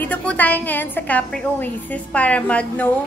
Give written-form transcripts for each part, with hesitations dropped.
Nandito po tayo ngayon sa Capri Oasis para mag-no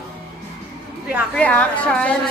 reaction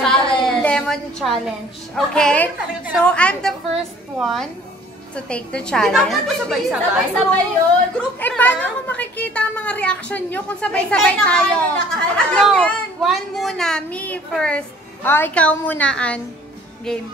lemon challenge. Okay? So, I'm the first one to take the challenge. Sabay-sabay yun. Eh, paano ko makikita ang mga reaction nyo kung sabay-sabay tayo? No, one muna. Me first. Ikaw muna, Ann. Game.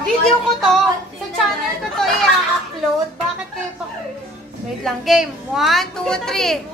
Video ko to. Sa channel ko to i-upload. Bakit kayo pa... Wait lang. Game. 1, 2, 3.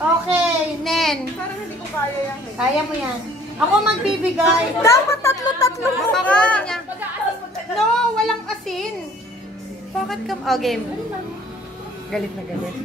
Okay, Nen. Parang hindi ko kaya yan. Kaya mo yan. Ako magbibigay. Dapat tatlo-tatlo mo ka. No, walang asin. Bakit ka... Oh, game. Galit na galit.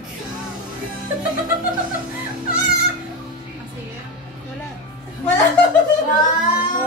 Wala. Wow!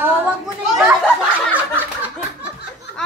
Oh, wag mo na yung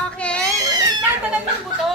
okay. Talagang buto.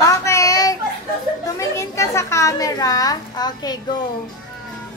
Okay. Tumingin ka sa camera. Okay, go.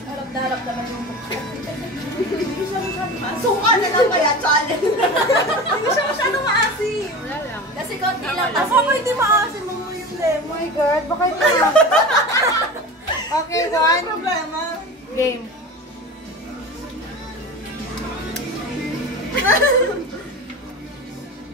Harap-darap naman yung mukha. Suka na lang kaya challenge. Hindi siya masyadong maasim. Kasi konti lang kasi. Ako hindi maasim mo yung lemon. Oh my God, baka ito na. Okay, one. Problema. Game.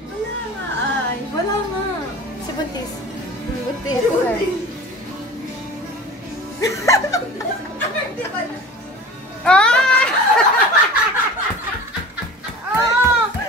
Wala nga ay. Wala nga. Si Buntis. Buntis. Okay. Ah!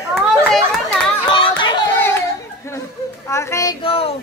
Oh, meron na. Oh, Buntis. Okay, go.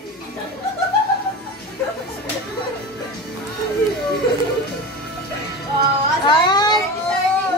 Ay!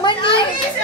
Manis!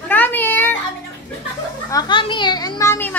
Come here! Oh, come here. And mommy.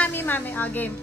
Oh, game.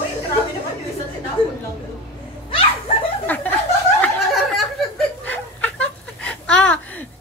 Uy, grabe naman yung isa sinapon lang.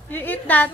You eat that.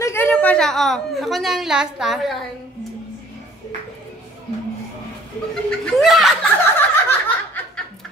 Nag-ano pa siya, oh. Ako na yung last,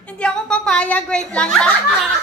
Hindi ako papayag, wait lang. Last na.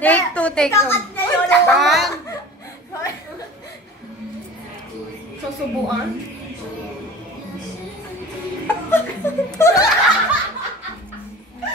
Take two tayo. One. Susubuan?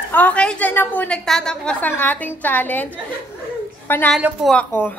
Okay, dyan na po nagtatapos ang ating challenge. Panalo po ako.